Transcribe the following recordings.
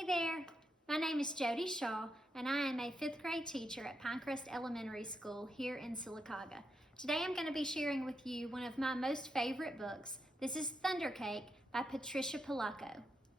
Hey there, my name is Jodi Shaw and I am a 5th grade teacher at Pinecrest Elementary School here in Sylacauga. Today I'm going to be sharing with you one of my most favorite books. This is Thunder Cake by Patricia Polacco.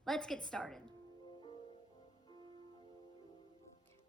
Let's get started.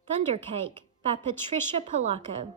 Thunder Cake by Patricia Polacco.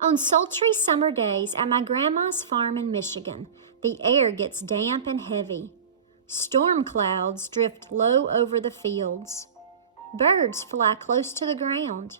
On sultry summer days at my grandma's farm in Michigan, the air gets damp and heavy. Storm clouds drift low over the fields. Birds fly close to the ground.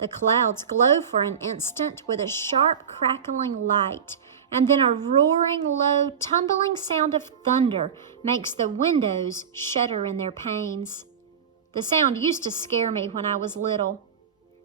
The clouds glow for an instant with a sharp crackling light, and then a roaring, low, tumbling sound of thunder makes the windows shudder in their panes. The sound used to scare me when I was little.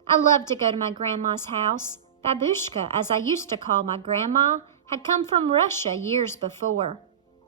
I loved to go to my grandma's house. Babushka, as I used to call my grandma, had come from Russia years before,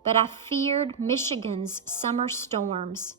but I feared Michigan's summer storms.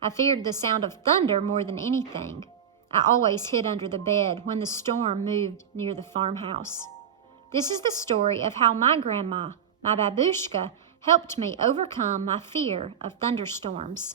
I feared the sound of thunder more than anything. I always hid under the bed when the storm moved near the farmhouse. This is the story of how my grandma, my babushka, helped me overcome my fear of thunderstorms.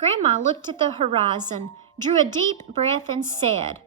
Grandma looked at the horizon, drew a deep breath, and said,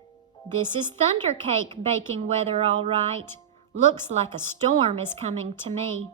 "This is thunder cake baking weather, all right. Looks like a storm is coming to me."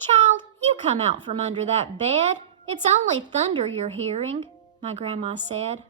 "Child, you come out from under that bed. It's only thunder you're hearing," my grandma said.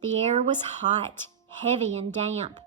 The air was hot, heavy, and damp.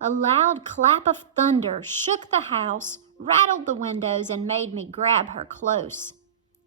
A loud clap of thunder shook the house, rattled the windows, and made me grab her close.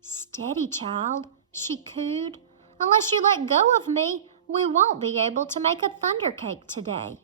"Steady, child," she cooed. "Unless you let go of me, we won't be able to make a thunder cake today."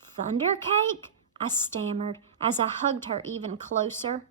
"Thunder cake?" I stammered as I hugged her even closer.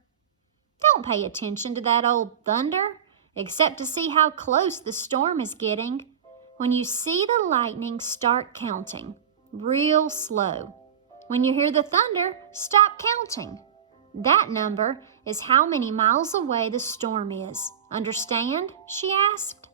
"Don't pay attention to that old thunder, except to see how close the storm is getting. When you see the lightning, start counting, real slow. When you hear the thunder, stop counting. That number is how many miles away the storm is. Understand?" she asked.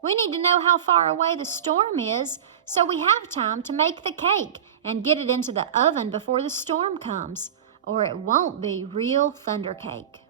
"We need to know how far away the storm is so we have time to make the cake and get it into the oven before the storm comes, or it won't be real thunder cake."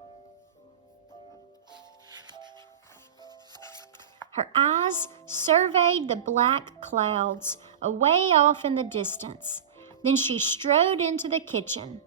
Her eyes surveyed the black clouds away off in the distance. Then she strode into the kitchen.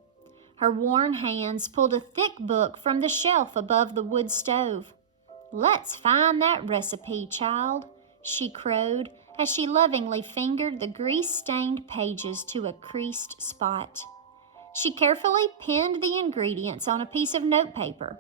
Her worn hands pulled a thick book from the shelf above the wood stove. "Let's find that recipe, child," she crowed as she lovingly fingered the grease-stained pages to a creased spot. She carefully pinned the ingredients on a piece of notepaper.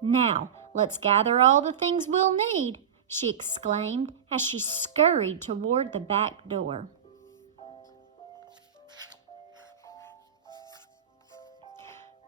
"Now, let's gather all the things we'll need," she exclaimed as she scurried toward the back door.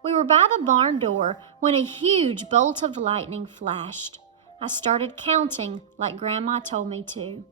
We were by the barn door when a huge bolt of lightning flashed. I started counting like Grandma told me to.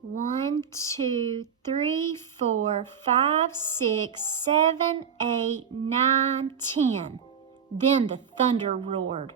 1, 2, 3, 4, 5, 6, 7, 8, 9, 10. Then the thunder roared.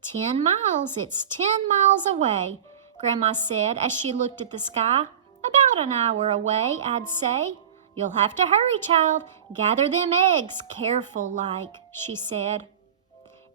10 miles, it's 10 miles away," Grandma said as she looked at the sky. "About an hour away, I'd say. You'll have to hurry, child. Gather them eggs, careful-like," she said.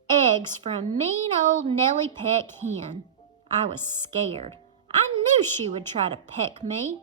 Eggs from a mean old Nellie Peck hen. I was scared. I knew she would try to peck me.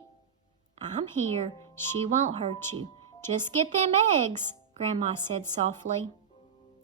"I'm here. She won't hurt you. Just get them eggs," Grandma said softly.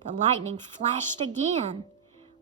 The lightning flashed again.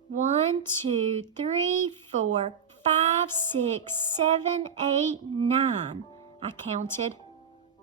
1, 2, 3, 4, 5, 6, 7, 8, 9. I counted.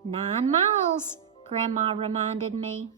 9 miles, Grandma reminded me.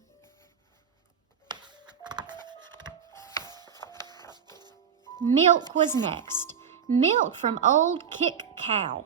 Milk was next. Milk from old Kick Cow.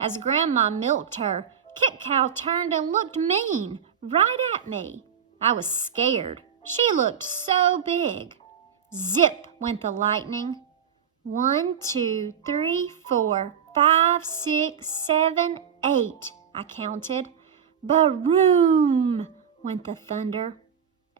As Grandma milked her, Kick Cow turned and looked mean right at me. I was scared. She looked so big. Zip went the lightning. 1, 2, 3, 4, 5, 6, 7, 8, I counted. Baroom went the thunder.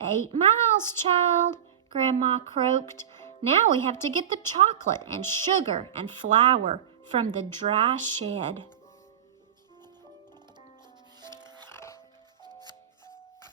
8 miles, child, Grandma croaked. Now we have to get the chocolate and sugar and flour from the dry shed.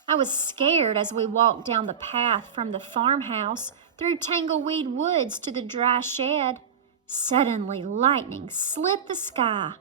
I was scared as we walked down the path from the farmhouse through tangleweed woods to the dry shed. Suddenly, lightning slit the sky.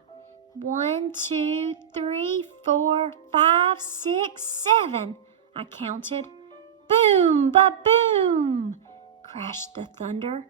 1, 2, 3, 4, 5, 6, 7, I counted. Boom, ba-boom, crashed the thunder.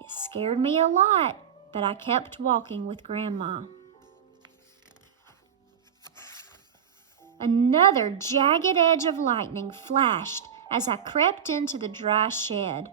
It scared me a lot, but I kept walking with Grandma. Another jagged edge of lightning flashed as I crept into the dry shed.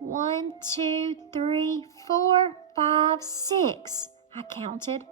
1, 2, 3, 4, 5, 6, I counted.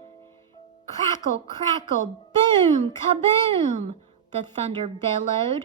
Crackle, crackle, boom, kaboom, the thunder bellowed.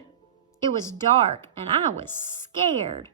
It was dark and I was scared.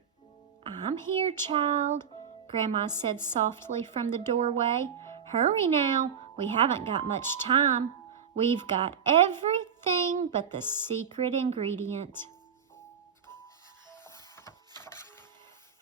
I'm here, child, Grandma said softly from the doorway. Hurry now, we haven't got much time. We've got everything but the secret ingredient.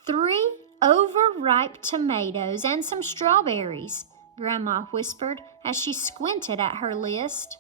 3 overripe tomatoes and some strawberries, Grandma whispered as she squinted at her list.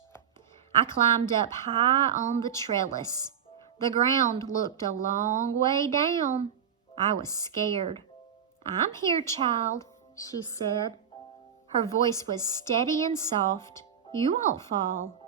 I climbed up high on the trellis. The ground looked a long way down. I was scared. I'm here, child, she said. Her voice was steady and soft. You won't fall.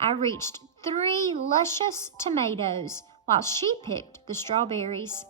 I reached 3 luscious tomatoes while she picked the strawberries.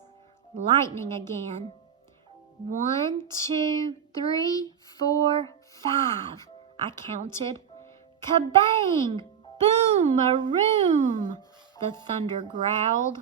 Lightning again. 1, 2, 3, 4, 5, I counted. Kabang! Boom-a-room! The thunder growled.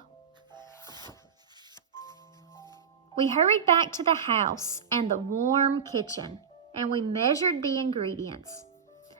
We hurried back to the house and the warm kitchen, and we measured the ingredients.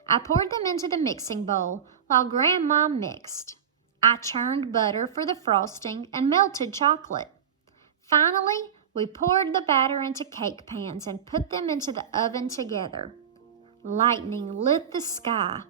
I poured them into the mixing bowl while Grandma mixed. I churned butter for the frosting and melted chocolate. Finally, we poured the batter into cake pans and put them into the oven together. Lightning lit the sky.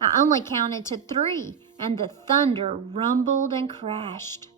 I only counted to 3, and the thunder rumbled and crashed.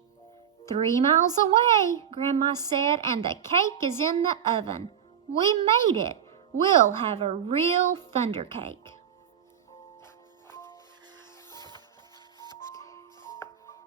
3 miles away, Grandma said, and the cake is in the oven. We made it. We'll have a real thunder cake.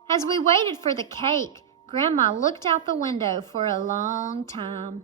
As we waited for the cake, Grandma looked out the window for a long time.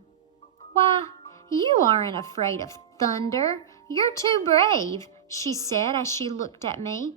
Why, you aren't afraid of thunder. You're too brave, she said as she looked at me.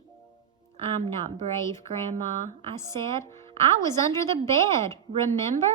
I'm not brave, Grandma, I said. I was under the bed, remember?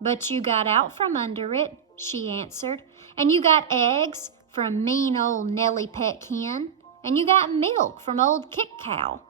But you got out from under it, she answered. And you got eggs from mean old Nellie Peck Hen. And you got milk from old Kick Cow.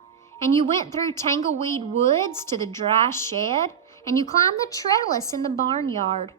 And you went through tangleweed woods to the dry shed. And you climbed the trellis in the barnyard.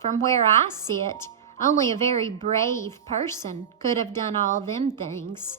From where I sit, only a very brave person could have done all them things.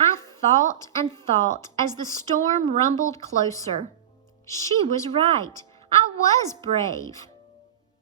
I thought and thought as the storm rumbled closer. She was right. I was brave.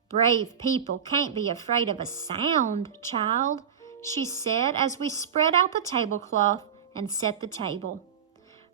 Brave people can't be afraid of a sound, child, she said as we spread out the tablecloth and set the table.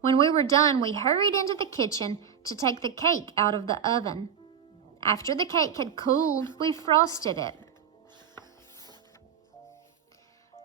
When we were done, we hurried into the kitchen to take the cake out of the oven. After the cake had cooled, we frosted it.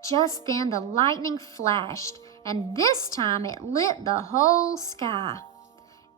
Just then the lightning flashed, and this time it lit the whole sky.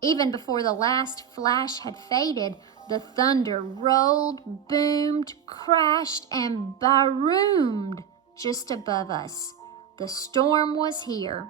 Even before the last flash had faded, the thunder rolled, boomed, crashed, and baroomed just above us. The storm was here.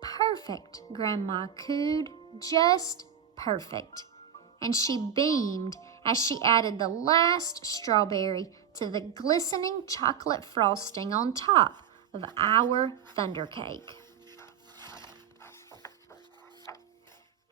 Perfect, Grandma cooed, just perfect. And she beamed as she added the last strawberry to the glistening chocolate frosting on top of our thunder cake.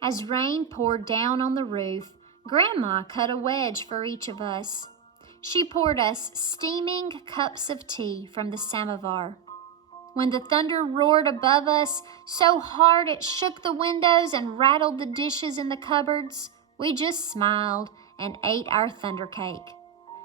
As rain poured down on the roof, Grandma cut a wedge for each of us. She poured us steaming cups of tea from the samovar. When the thunder roared above us so hard it shook the windows and rattled the dishes in the cupboards, we just smiled and ate our thunder cake.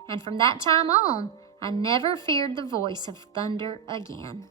And from that time on, I never feared the voice of thunder again.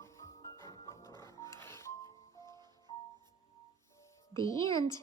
The end.